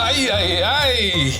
Hi,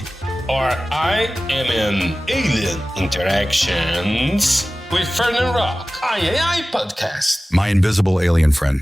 or I am in Alien Interactions with Fernan Rock, I podcast. My invisible alien friend.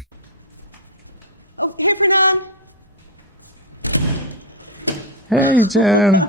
Hey, Jen.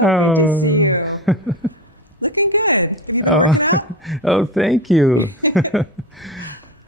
Oh. Oh, thank you. How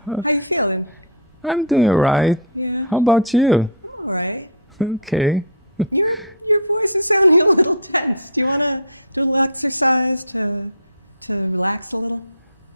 you feeling? I'm doing all right. Yeah. How about you? All right. Okay. Your voice is sounding a little tense. Do you want to do a little exercise to relax a little?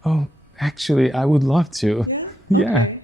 Oh, actually, I would love to. Yeah. Okay.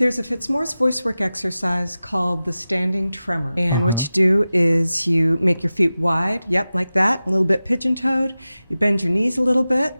There's a Fitzmaurice voice work exercise called the standing tremor. And what you do is you make your feet wide, like that, a little bit pigeon-toed. You bend your knees a little bit.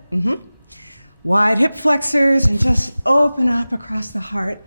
Wide hip flexors and just open up across the heart.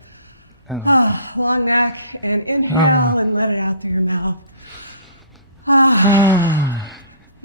Long neck, and inhale and let it out through your mouth.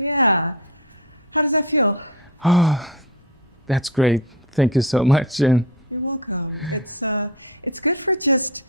Yeah. How does that feel? Oh, that's great. Thank you so much, Jen. You're welcome. It's good for just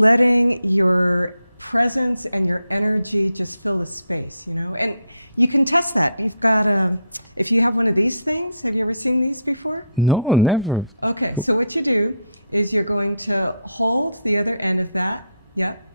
letting your presence and your energy just fill the space, you know. And you can test that. You've got if you have one of these things, have you ever seen these before? No, never. Okay, so what you do is you're going to hold the other end of that,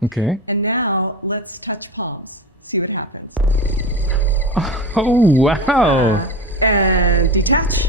Okay. and now let's touch palms. See what happens. Oh, wow. And detach.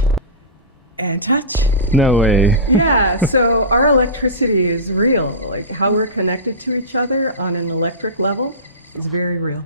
And touch. No way. Yeah, so our electricity is real. Like how we're connected to each other on an electric level is very real.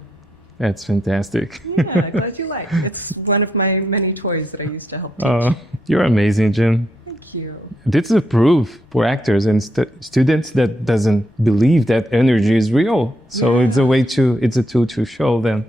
That's fantastic. Yeah, glad you like it. It's one of my many toys that I used to help teach. Oh, you're amazing, Jen. Thank you. This is a proof for actors and students that doesn't believe that energy is real. So it's a tool to show them,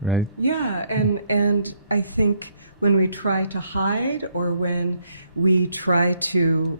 right? Yeah, and I think when we try to hide or when we try to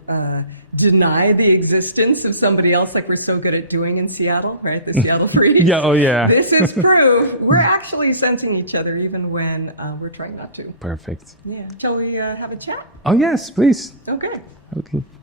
deny the existence of somebody else like we're so good at doing in Seattle, right? The Seattle Freeze. Yeah, oh yeah. This is proof. We're actually sensing each other even when we're trying not to. Perfect. Yeah. Shall we have a chat? Oh yes, please. Okay.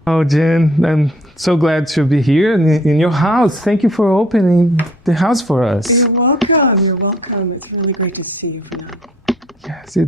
Oh, Jen, I'm so glad to be here in your house. Thank you for opening the house for us. You're welcome. You're welcome. It's really great to see you, Fernan. Yes,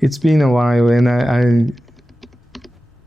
it's been a while, and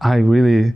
I really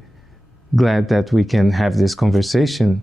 glad that we can have this conversation.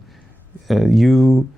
You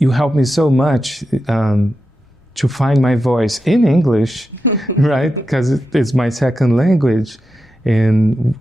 helped me so much to find my voice in English, right? Because it's my second language, and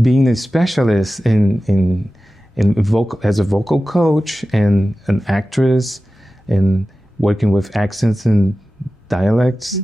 being a specialist in as a vocal coach and an actress, and working with accents and dialects,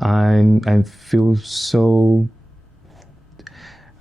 I feel so.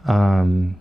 I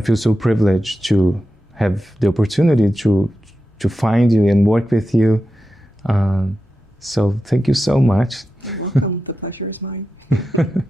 feel so privileged to have the opportunity to find you and work with you. So thank you so much. You're welcome. The pleasure is mine.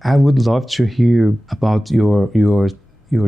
I would love to hear about your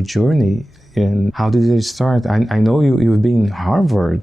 journey and how did it start. I know you've been in Harvard,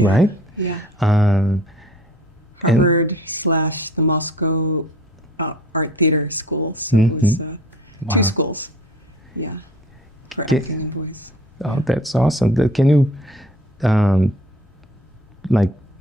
right? Yeah. And / the Moscow Art Theater School. So Mhm. it was Wow. 2 schools. Yeah. For Okay. acting and voice. Oh, that's awesome. Can you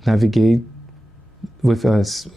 navigate with us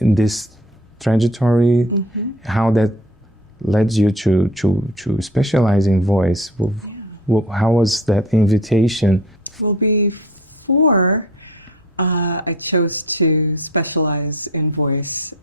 in this trajectory, how that led you to specialize in voice? How was that invitation? Well, before I chose to specialize in voice,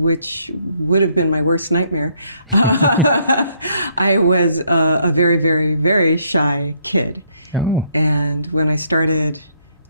which would have been my worst nightmare. I was a very, very, very shy kid. Oh. And when I started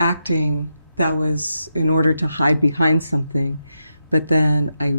acting, that was in order to hide behind something. But then I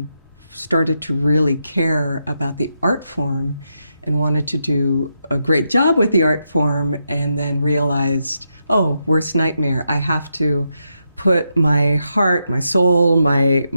started to really care about the art form and wanted to do a great job with the art form, and then realized, oh, worst nightmare, I have to put my heart, my soul, my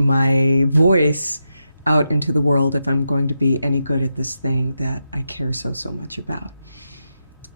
voice out into the world if I'm going to be any good at this thing that I care so much about.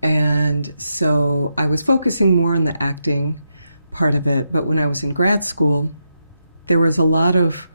And so I was focusing more on the acting part of it, but when I was in grad school, there was a lot of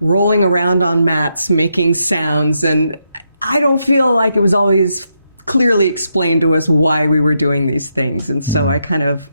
rolling around on mats, making sounds, and I don't feel like it was always clearly explain to us why we were doing these things. And so I kind of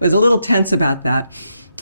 was a little tense about that.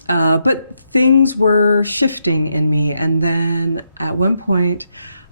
But things were shifting in me. And then at one point,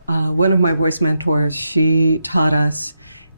one of my voice mentors, she taught us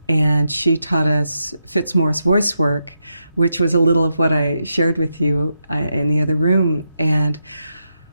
Fitzmore's voice work, which was a little of what I shared with you in the other room. And,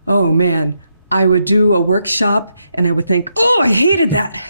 oh man, I would do a workshop and I would think, oh, I hated that.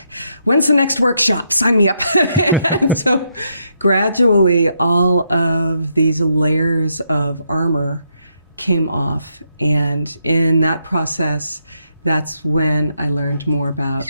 When's the next workshop? Sign me up. And so gradually all of these layers of armor came off. And in that process, that's when I learned more about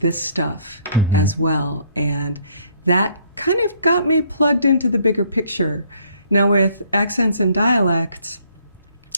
this stuff as well. And that kind of got me plugged into the bigger picture. Now with accents and dialects,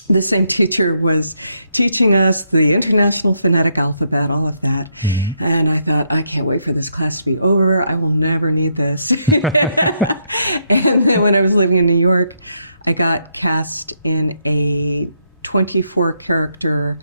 the same teacher was teaching us the International Phonetic Alphabet, all of that. And I thought, I can't wait for this class to be over. I will never need this. And then when I was living in New York, I got cast in a 24-character,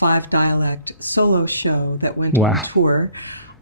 5-dialect solo show that went on tour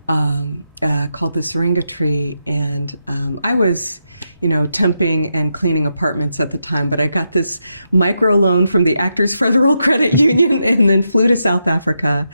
called The Syringa Tree. And I was, temping and cleaning apartments at the time, but I got this micro loan from the Actors Federal Credit Union and then flew to South Africa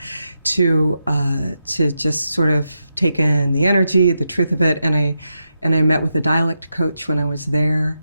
to just sort of take in the energy, the truth of it. And I met with a dialect coach when I was there.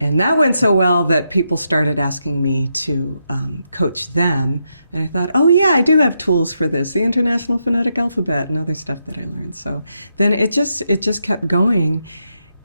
And that went so well that people started asking me to coach them. And I thought, oh yeah, I do have tools for this, the International Phonetic Alphabet and other stuff that I learned. So then it just kept going.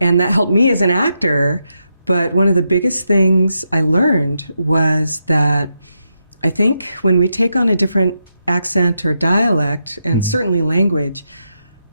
And that helped me as an actor. But one of the biggest things I learned was that I think when we take on a different accent or dialect, and certainly language,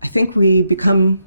I think we become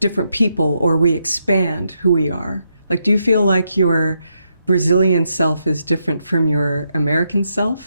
different people, or we expand who we are. Like, do you feel like your Brazilian self is different from your American self?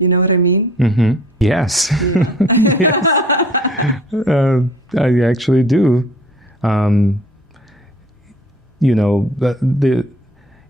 You know what I mean? Yes. Yes. I actually do.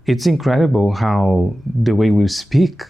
It's incredible how the way we speak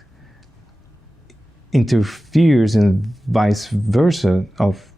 interferes and vice versa of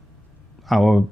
how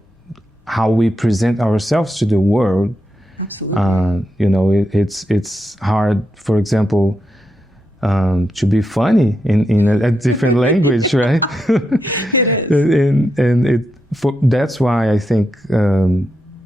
we present ourselves to the world. Absolutely. It's hard, for example, to be funny in a different language, right? It is. That's why I think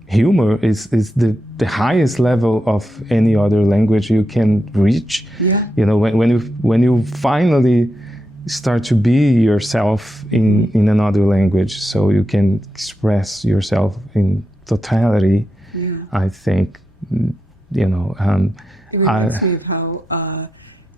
humor is the highest level of any other language you can reach. Yeah. When you finally start to be yourself in another language, so you can express yourself in totality. Yeah. I think, it reminds me of how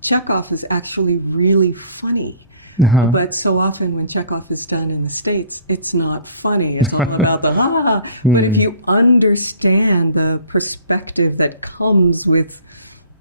Chekhov is actually really funny. But so often when Chekhov is done in the States, it's not funny. It's all about the ha. But if you understand the perspective that comes with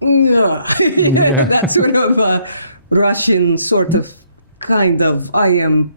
that sort of Russian sort of kind of, I am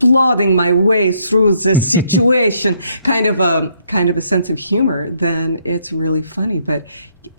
plodding my way through this situation, kind of a sense of humor, then it's really funny. But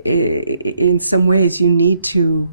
in some ways you need to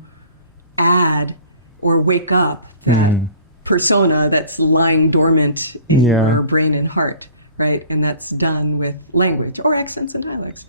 add or wake up that persona that's lying dormant in your brain and heart, right? And that's done with language or accents and dialects.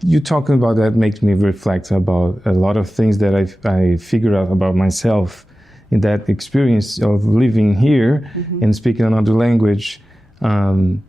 You talking about that makes me reflect about a lot of things that I figured out about myself in that experience of living here and speaking another language. For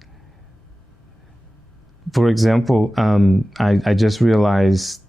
example, I just realized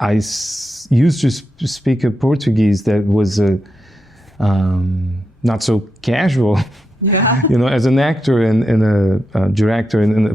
I used to speak a Portuguese that was not so casual. Yeah. As an actor and a director and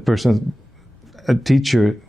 a teacher,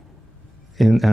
and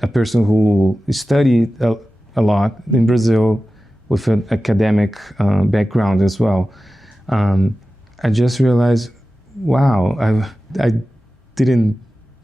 a person who studied a lot in Brazil with an academic background as well. I just realized, wow, I didn't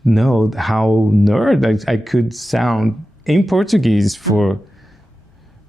know how nerd I could sound in Portuguese for,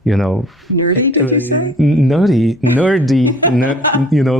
Nerdy, did you say? Nerdy,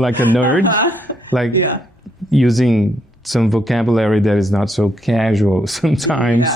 like a nerd, using some vocabulary that is not so casual sometimes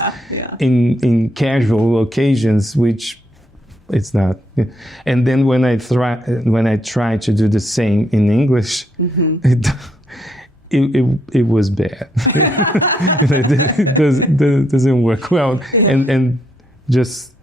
in casual occasions, which it's not. And then when I try to do the same in English, it was bad. It doesn't work well. And just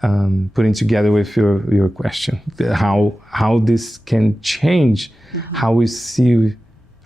putting together with your question, how this can change how we see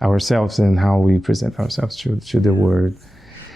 ourselves and how we present ourselves to the world.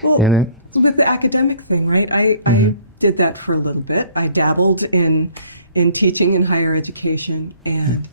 Well, and with the academic thing, right? I did that for a little bit. I dabbled in teaching in higher education, and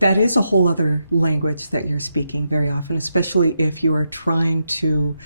that is a whole other language that you're speaking very often, especially if you are trying to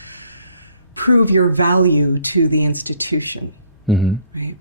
prove your value to the institution, right?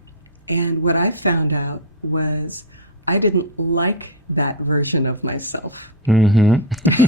And what I found out was I didn't like that version of myself. It's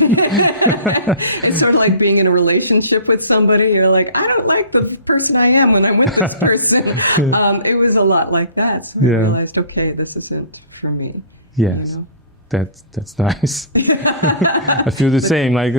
sort of like being in a relationship with somebody. You're like, I don't like the person I am when I'm with this person. It was a lot like that. So I realized, okay, this isn't for me. Yes, you know? That's nice. I feel the same. Like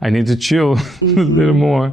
I need to chill a little more.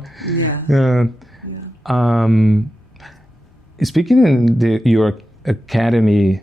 Speaking in your academy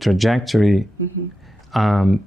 trajectory, do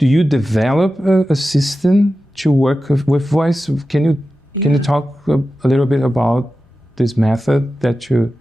you develop a system to work with voice? Can you talk a little bit about this method that you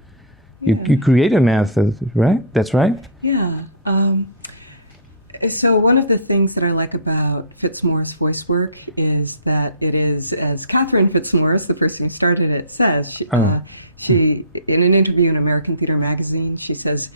create a method, right? That's right? Yeah. So one of the things that I like about Fitzmaurice voice work is that it is, as Catherine Fitzmaurice, the person who started it, says, she in an interview in American Theater Magazine, she says,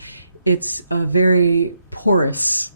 it's a very porous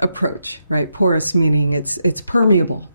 approach, right? Porous meaning it's permeable,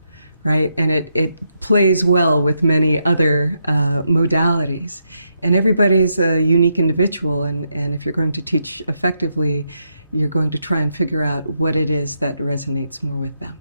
right? And it plays well with many other modalities. And everybody's a unique individual, and if you're going to teach effectively, you're going to try and figure out what it is that resonates more with them.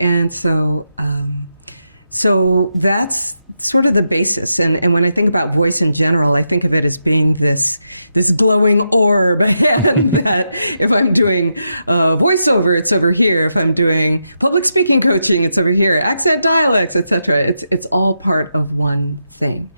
And so that's sort of the basis. And when I think about voice in general, I think of it as being this glowing orb, and that if I'm doing voiceover, it's over here. If I'm doing public speaking coaching, it's over here. Accent dialects, etc. It's all part of one thing.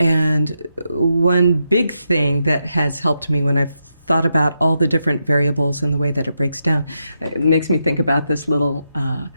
And one big thing that has helped me when I've thought about all the different variables and the way that it breaks down, it makes me think about this little, I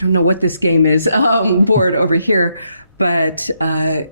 don't know what this game is, board over here, but a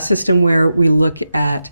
system where we look at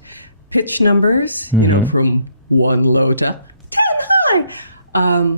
pitch numbers, from 1 low to 10 high.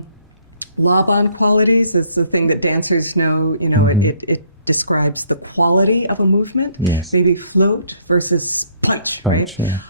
Laban qualities is the thing that dancers know, it describes the quality of a movement. Yes. Maybe float versus punch, right? Yeah.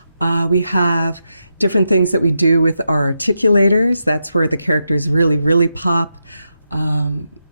We have different things that we do with our articulators. That's where the characters really, really pop.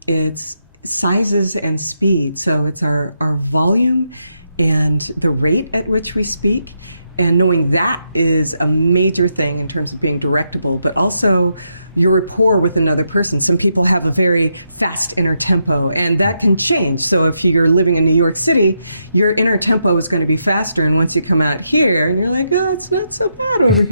It's sizes and speed. So it's our volume and the rate at which we speak. And knowing that is a major thing in terms of being directable, but also your rapport with another person. Some people have a very fast inner tempo, and that can change. So if you're living in New York City, your inner tempo is going to be faster, and once you come out here, and you're like, oh, it's not so bad over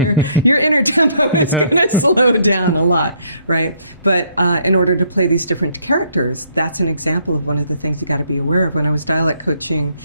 here, your inner tempo is going to slow down a lot, right? But in order to play these different characters, that's an example of one of the things you got to be aware of. When I was dialect coaching,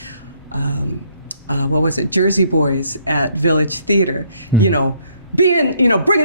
Jersey Boys at Village Theater, bringing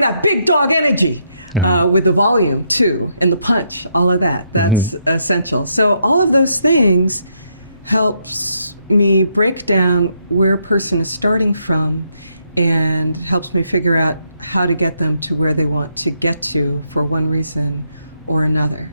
that big dog energy. With the volume too, and the punch, all of that's essential. So all of those things helps me break down where a person is starting from, and helps me figure out how to get them to where they want to get to for one reason or another,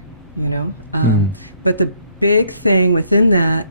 But the big thing within that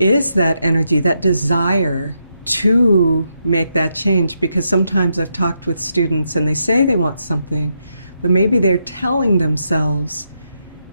is that energy, that desire to make that change, because sometimes I've talked with students and they say they want something, but maybe they're telling themselves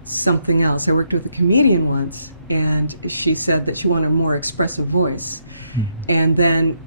something else. I worked with a comedian once, and she said that she wanted a more expressive voice. And then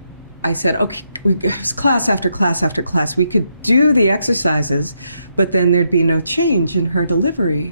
I said, okay, it was class after class after class. We could do the exercises, but then there'd be no change in her delivery.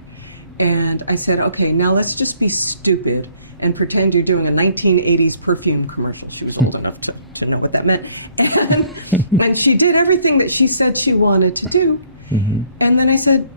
And I said, okay, now let's just be stupid and pretend you're doing a 1980s perfume commercial. She was old enough to know what that meant. And she did everything that she said she wanted to do. And then I said,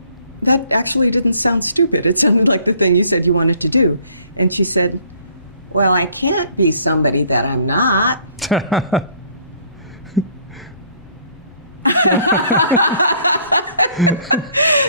that actually didn't sound stupid. It sounded like the thing you said you wanted to do. And she said, well, I can't be somebody that I'm not.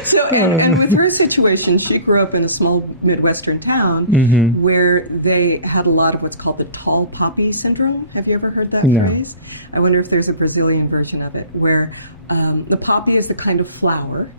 So, and with her situation, she grew up in a small Midwestern town where they had a lot of what's called the tall poppy syndrome. Have you ever heard that phrase? I wonder if there's a Brazilian version of it, where the poppy is the kind of flower,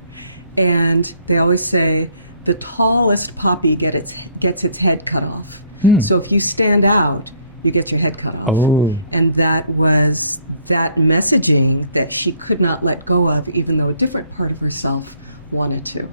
and they always say the tallest poppy gets its head cut off. So if you stand out, you get your head cut off. Oh. And that was that messaging that she could not let go of, even though a different part of herself wanted to.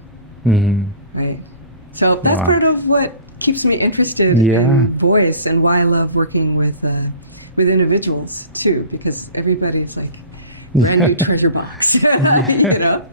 Right? So that's part of what keeps me interested in voice, and why I love working with individuals too, because everybody's like brand new treasure box, you know.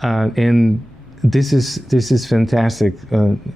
And this is fantastic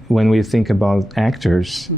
when we think about actors,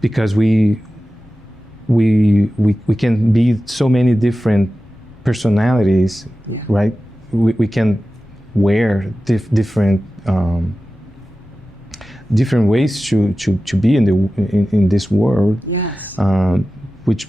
because we can be so many different personalities, right? We can wear different ways to be in this world, which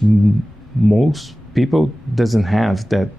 most people doesn't have that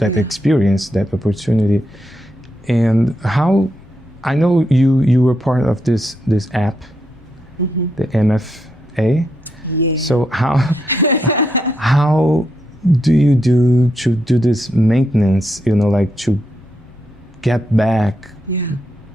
experience, that opportunity. And how I know you were part of this app, the MFA. So how do you do this maintenance? You know, like to get back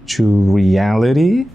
to reality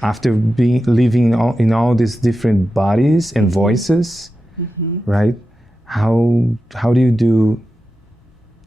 after living in all these different bodies and voices, right? How do you do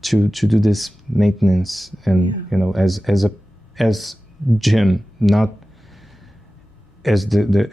to do this maintenance, and you know, as Jim, not as the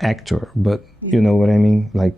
actor, but you know what I mean, like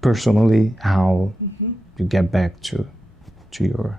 personally, how you get back to your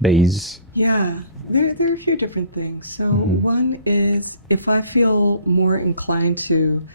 base? Yeah, there are a few different things. So one is, if I feel more inclined to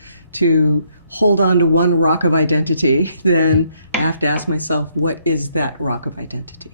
hold on to one rock of identity, then I have to ask myself, what is that rock of identity?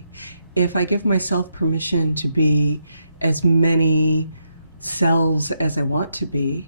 If I give myself permission to be as many selves as I want to be,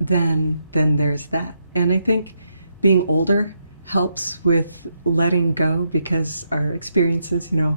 then there's that. And I think being older helps with letting go, because our experiences, you know,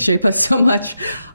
shape us so much.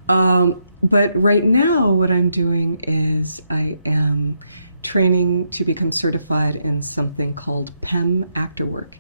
But right now, what I'm doing is I am training to become certified in something called PEM actor work.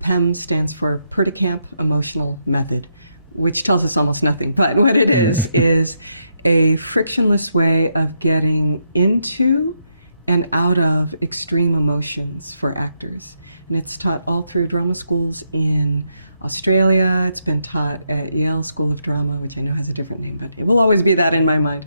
PEM stands for Perticamp Emotional Method, which tells us almost nothing. But what it is a frictionless way of getting into and out of extreme emotions for actors. And it's taught all through drama schools in Australia. It's been taught at Yale School of Drama, which I know has a different name, but it will always be that in my mind.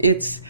It's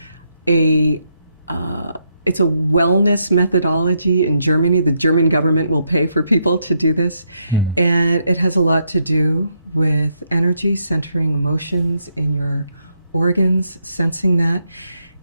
a wellness methodology in Germany. The German government will pay for people to do this. And it has a lot to do with energy, centering emotions in your organs, sensing that.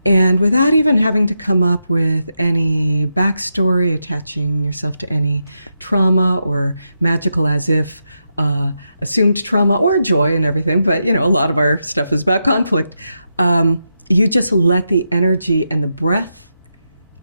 And without even having to come up with any backstory, attaching yourself to any trauma or magical as if assumed trauma or joy and everything. But, you know, a lot of our stuff is about conflict. You just let the energy and the breath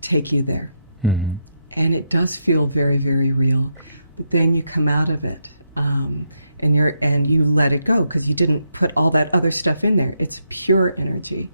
take you there. And it does feel very, very real. But then you come out of it, and you let it go, because you didn't put all that other stuff in there. It's pure energy.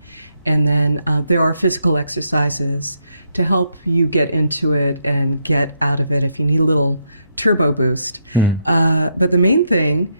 And then there are physical exercises to help you get into it and get out of it if you need a little turbo boost. But the main thing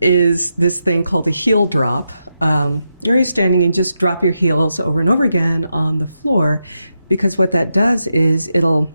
is this thing called a heel drop. You're already standing and just drop your heels over and over again on the floor, because what that does is it'll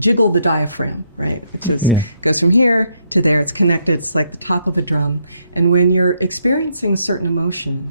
jiggle the diaphragm, right? It just goes from here to there. It's connected. It's like the top of a drum. And when you're experiencing a certain emotion,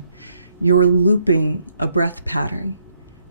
you're looping a breath pattern.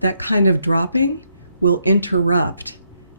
That kind of dropping will interrupt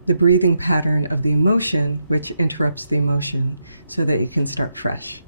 the breathing pattern of the emotion, which interrupts the emotion, so that you can start fresh.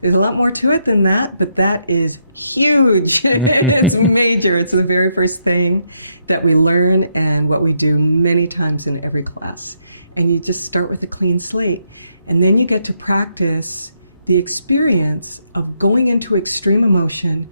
There's a lot more to it than that, but that is huge. It's major. It's the very first thing that we learn, and what we do many times in every class. And you just start with a clean slate. And then you get to practice the experience of going into extreme emotion,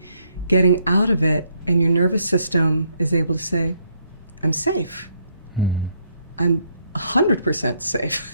getting out of it, and your nervous system is able to say, I'm safe. I'm 100% safe.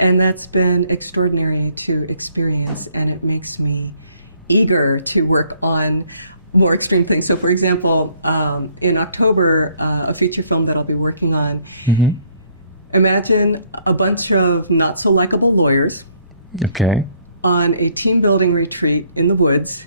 And that's been extraordinary to experience, and it makes me eager to work on more extreme things. So, for example, in October, a feature film that I'll be working on, imagine a bunch of not-so-likable lawyers on a team-building retreat in the woods,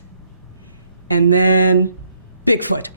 and then Bigfoot.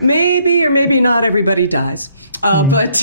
Maybe or maybe not everybody dies. But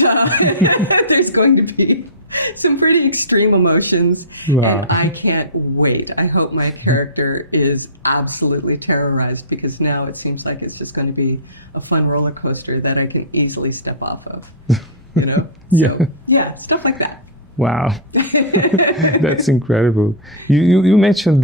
there's going to be some pretty extreme emotions, and I can't wait. I hope my character is absolutely terrorized, because now it seems like it's just going to be a fun roller coaster that I can easily step off of. You know? So, yeah, stuff like that. Wow, that's incredible. You mentioned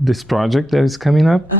this project that is coming up.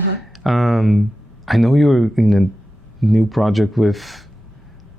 I know you're in a new project with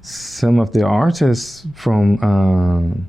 some of the artists from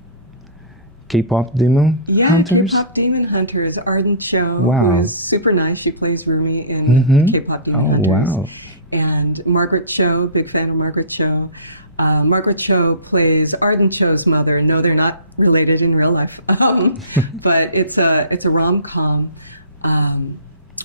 K-pop Demon Hunters. Yeah, K-pop Demon Hunters. Arden Cho, Wow. who is super nice. She plays Rumi in K-pop Demon Hunters. Wow. And Margaret Cho, big fan of Margaret Cho. Margaret Cho plays Arden Cho's mother. No, they're not related in real life, but it's a rom-com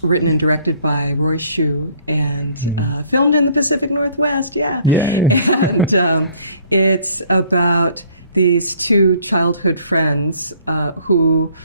written and directed by Roy Shu and filmed in the Pacific Northwest. Yeah. And it's about these two childhood friends who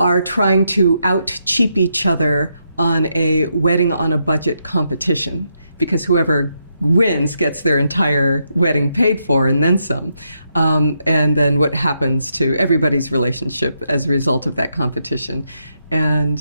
are trying to out-cheap each other on a wedding on a budget competition, because whoever wins gets their entire wedding paid for and then some. And then what happens to everybody's relationship as a result of that competition. And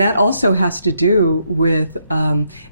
that also has to do with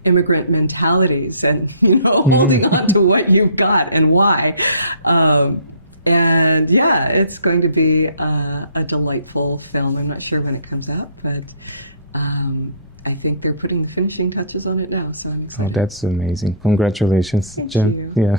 immigrant mentalities and, holding on to what you've got and why. And yeah, it's going to be a delightful film. I'm not sure when it comes out, but I think they're putting the finishing touches on it now, so I'm excited. Oh, that's amazing. Congratulations, Jen. You. Yeah.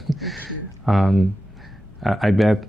Thank you. I bet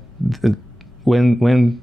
when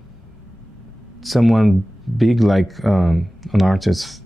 someone big like an artist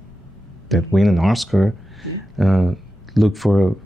that win an Oscar, look for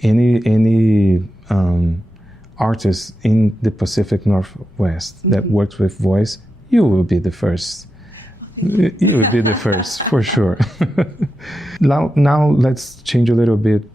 any artist in the Pacific Northwest that works with voice, you will be the first. You would be the first, for sure. Now let's change a little bit.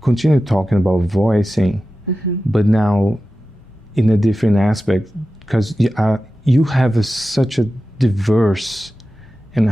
Continue talking about voicing, but now in a different aspect, because you have such a diverse and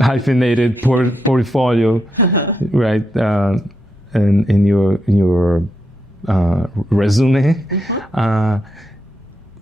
hyphenated portfolio, right? And in your resume.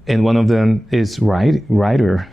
And one of them is writer.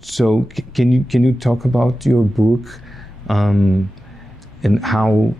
So can you talk about your book and how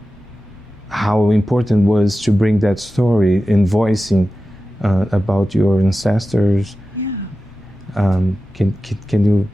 important was to bring that story in voicing about your ancestors? Yeah. Can you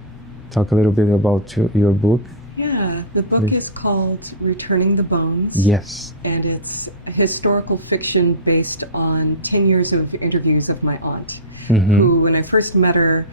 talk a little bit about your book? Yeah, the book is called Returning the Bones. Yes. And it's a historical fiction based on 10 years of interviews of my aunt, who, when I first met her,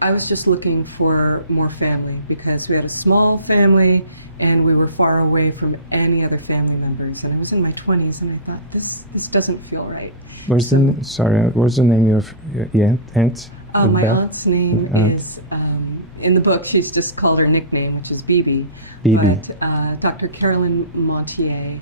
I was just looking for more family, because we had a small family and we were far away from any other family members. And I was in my 20s and I thought, this doesn't feel right. What's the name of your aunt? My aunt's name is, in the book, she's just called her nickname, which is Bibi. Bibi. But Dr. Carolyn Montier.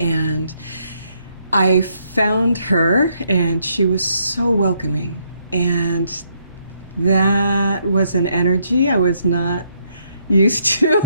And I found her, and she was so welcoming. And that was an energy I was not used to.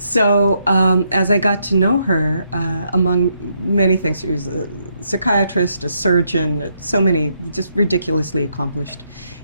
So as I got to know her, among many things, she was a psychiatrist, a surgeon, so many, just ridiculously accomplished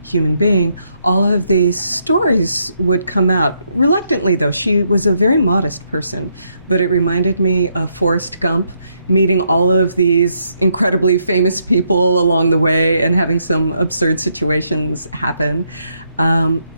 human being. All of these stories would come out. Reluctantly, though, she was a very modest person, but it reminded me of Forrest Gump, meeting all of these incredibly famous people along the way and having some absurd situations happen.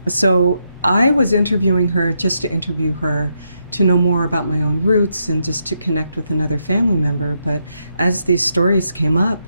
So I was interviewing her just to interview her, to know more about my own roots and just to connect with another family member. But as these stories came up,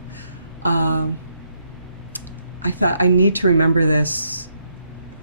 I thought, I need to remember this.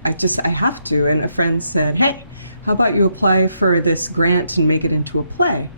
I have to. And a friend said, hey, how about you apply for this grant and make it into a play?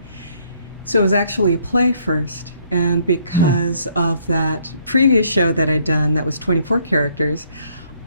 So it was actually a play first. And because of that previous show that I'd done that was 24 characters,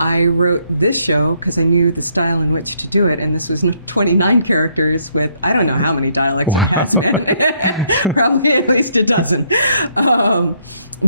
I wrote this show because I knew the style in which to do it. And this was 29 characters with, I don't know how many dialects it has in it. Probably at least a dozen.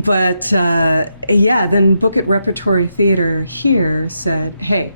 Then Book It Repertory Theater here said, hey,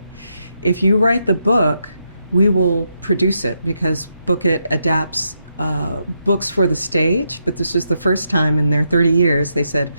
if you write the book, we will produce it, because Book It adapts books for the stage, but this was the first time in their 30 years they said,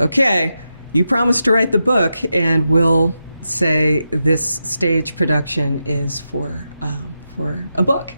okay, you promised to write the book, and we'll say this stage production is for a book.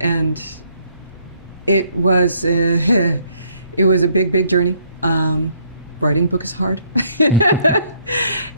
And it was a big journey. Writing a book is hard.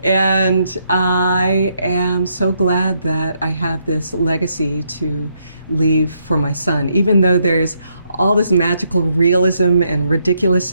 And I am so glad that I have this legacy to leave for my son. Even though there's all this magical realism and ridiculousness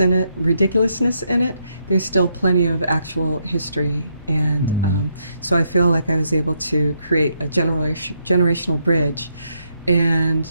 in it, there's still plenty of actual history. And so I feel like I was able to create a generational bridge. And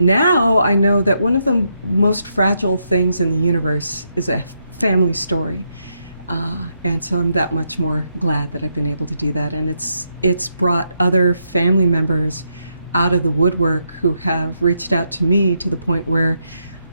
now I know that one of the most fragile things in the universe is a family story. And so I'm that much more glad that I've been able to do that. And it's brought other family members out of the woodwork who have reached out to me to the point where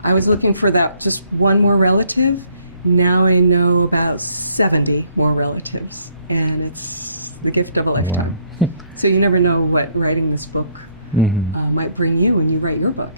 I was looking for that just one more relative. Now I know about 70 more relatives. And it's the gift of a lifetime. Wow. So you never know what writing this book might bring you when you write your book.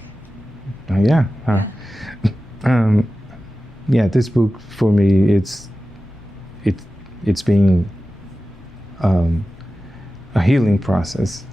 This book for me, it's been a healing process.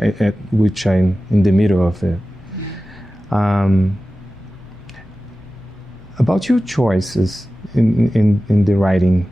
At which I'm in the middle of it. About your choices in the writing,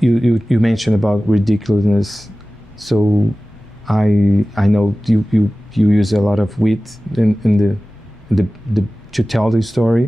you mentioned about ridiculousness. So I know you use a lot of wit in the to tell the story.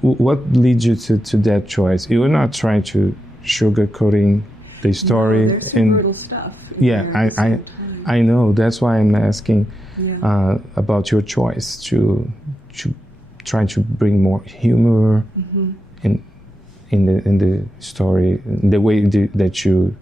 What leads you to that choice? You're not trying to sugarcoating the story. No, there's some brutal stuff. I know. That's why I'm asking about your choice to try to bring more humor in the story, the way that you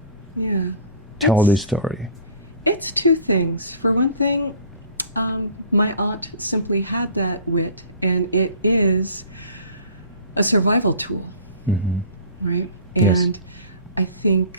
tell the story. It's two things. For one thing, my aunt simply had that wit, and it is a survival tool, right? And I think,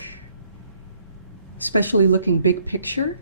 especially looking big picture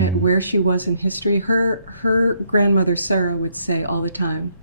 at where she was in history, her grandmother Sarah would say all the time,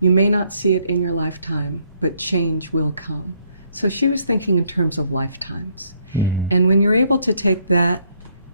you may not see it in your lifetime, but change will come. So she was thinking in terms of lifetimes. And when you're able to take that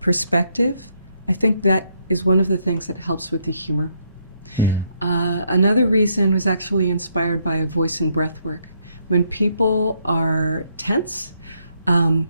perspective, I think that is one of the things that helps with the humor. Another reason was actually inspired by a voice and breath work. When people are tense, when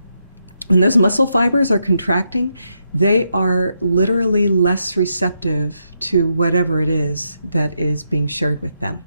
those muscle fibers are contracting, they are literally less receptive to whatever it is that is being shared with them,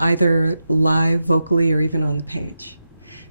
either live, vocally, or even on the page.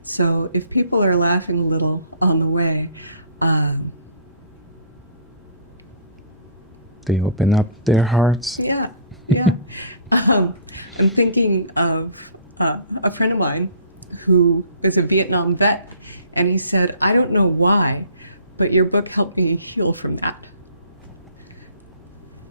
So if people are laughing a little on the way, they open up their hearts. I'm thinking of a friend of mine who is a Vietnam vet, and he said, I don't know why, but your book helped me heal from that.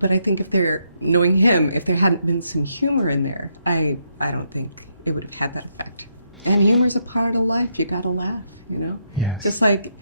But I think if there hadn't been some humor in there, I don't think it would have had that effect. And humor's a part of life. You gotta laugh, Yes. Just like,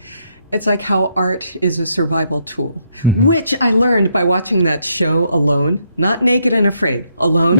it's like how art is a survival tool, which I learned by watching that show Alone, not Naked and Afraid, Alone.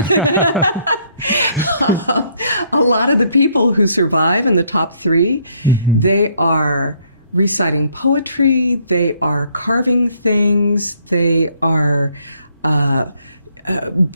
A lot of the people who survive in the top 3, they are reciting poetry, they are carving things, they are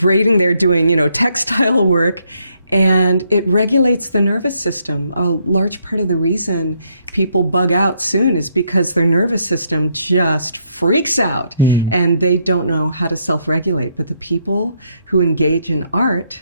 braiding, they're doing, textile work, and it regulates the nervous system. A large part of the reason people bug out soon is because their nervous system just freaks out and they don't know how to self-regulate. But the people who engage in art,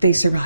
they survive.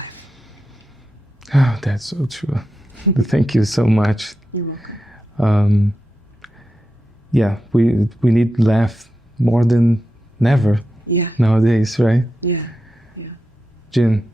Oh, that's so true. Thank you so much. You're welcome. We need laugh more than never. Yeah. nowadays, right? Yeah. Yeah. Gin,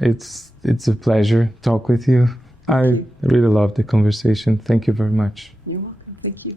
it's a pleasure to talk with you. I really love the conversation. Thank you very much. You're welcome. Thank you.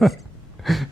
Yay!